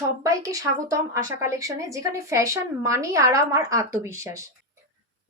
সবাইকে স্বাগতম আশা কালেকশনে, যেখানে ফ্যাশন মানেই আরাম আর আত্মবিশ্বাস।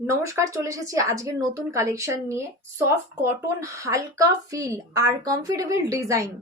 নমস্কার, চলে এসেছি আজকের নতুন কালেকশন নিয়ে। সফট কটন, হালকা ফিল আর comfortable design,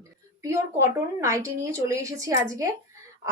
pure cotton nightie নিয়ে চলে এসেছি আজকে।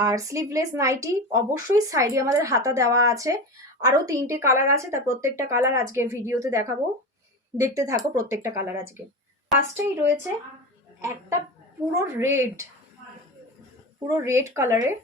আর স্লিভলেস নাইটি, অবশ্যই সাইডে আমাদের হাতা দেওয়া আছে। আরো 3টে কালার আছে, তার প্রত্যেকটা কালার আজকে ভিডিওতে দেখাবো। দেখতে থাকো প্রত্যেকটা কালার। আজকে ফার্স্টেই রয়েছে একটা পুরো রেড কালারের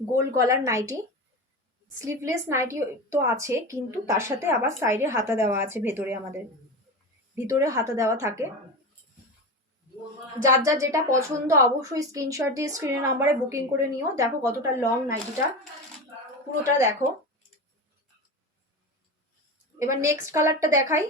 গোল গলার নাইটি। স্লিভলেস নাইটি তো আছে, কিন্তু তার সাথে আবার সাইডে হাতা দেওয়া আছে। ভিতরে হাতা দেওয়া থাকে। যার যার যেটা পছন্দ অবশ্যই স্ক্রিনশট দিয়ে স্ক্রিনের নাম্বারে বুকিং করে নিও। দেখো কতটা লং নাইটিটা, পুরোটা দেখো। এবার নেক্সট কালারটা দেখাই।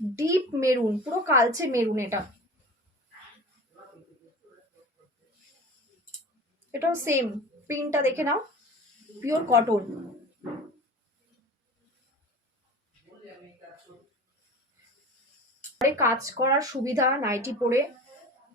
ডিপ মেরুন, পুরো কালচে মেরুন। এটাও সেম, প্রিন্টটা দেখে নাও, পিওর কটন। কাজ করার সুবিধা নাইটি পরে,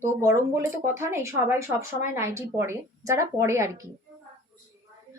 তো গরম বলে তো কথা নেই, সবাই সব সময় নাইটি পরে, যারা পরে আর কি।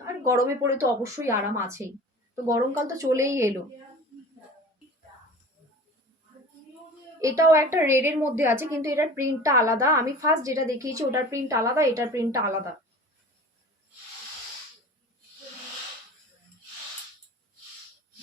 আর গরমে পরে তো অবশ্যই আরাম আছেই। তো গরমকাল তো চলেই এলো। এটাও একটা রেডের মধ্যে আছে, কিন্তু এটার প্রিন্টটা আলাদা। আমি ফার্স্ট যেটা দেখিয়েছি ওটার প্রিন্ট আলাদা, এটার প্রিন্টটা আলাদা।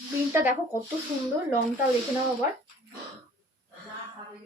প্রিন্টটা দেখো কত সুন্দর, লংটা দেখে নাও আবার।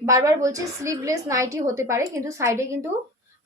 বারবার বলছি স্লিভলেস নাইটি হতে পারে, কিন্তু সাইডে কিন্তু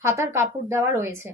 হাতার কাপড় দেওয়া রয়েছে।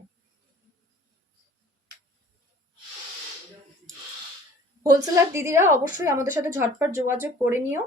হোলসেলার দিদিরা অবশ্যই আমাদের সাথে ঝটপট যোগাযোগ করে নিও।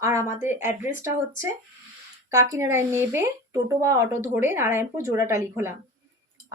আর আমাদের অ্যাড্রেসটা হচ্ছে কাকিনাড়ায় নেবে, টোটো বা অটো ধরে নারায়ণপুর জোড়াটালি খোলা।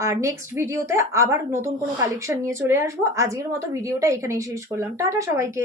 আর নেক্সট ভিডিওতে আবার নতুন কোনো কালেকশন নিয়ে চলে আসবো। আজকের মতো ভিডিওটা এখানেই শেষ করলাম। টাটা সবাইকে।